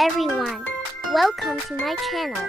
everyone, welcome to my channel.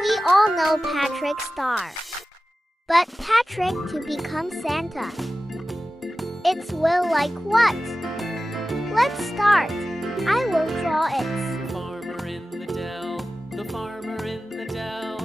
We all know Patrik star. But Patrik to become Santa. It's will like what? Let's start. I will draw it. The farmer in the dell, the farmer in the dell.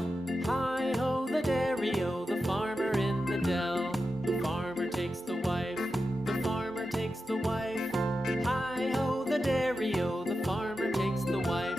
Hi-ho the dairy-o, the farmer in the dell. The farmer takes the wife, the farmer takes the wife. Hi-ho the dairy-o, the farmer takes the wife.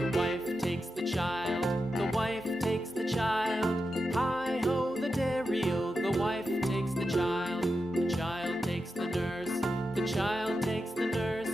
The wife takes the child, the wife takes the child. Hi-ho the dairy-o, the wife takes the child. The child takes the nurse, the child takes the nurse.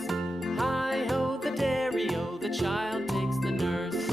Hi-ho the dairy-o, the child takes the nurse.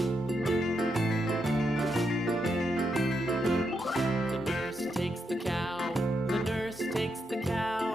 The nurse takes the cow, the nurse takes the cow.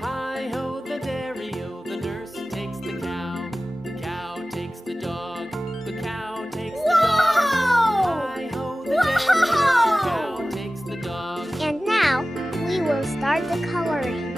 Hi-ho the dairy-o, the nurse takes the cow. The cow takes the dog, the cow takes the dog. Hi-ho the dairy-o, the cow takes the dog. And now, we will start the coloring.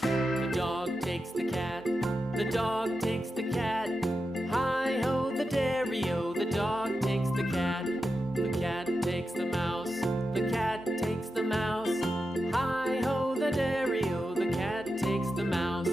The dog takes the cat, the dog takes the cat. Hi-ho the dairy-o, the dog takes the cat. The cat takes the mouse, the cat takes the mouse. Hi-ho the dairy-o, the cat takes the mouse.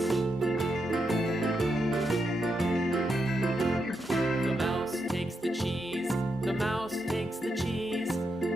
The mouse takes the cheese, the mouse takes the cheese.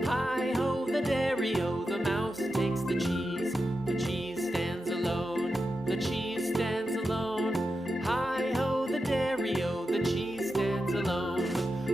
Hi-ho the dairy-o, the mouse takes the cheese. The cheese stands alone, the cheese stands alone. Hi-ho the dairy-o, the cheese stands alone.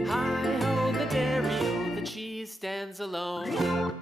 Hi-ho the dairy-o, the cheese stands alone.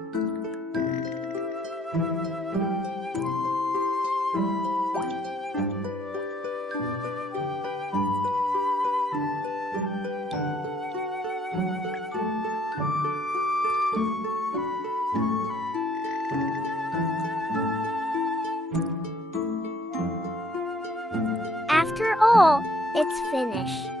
After all, it's finished.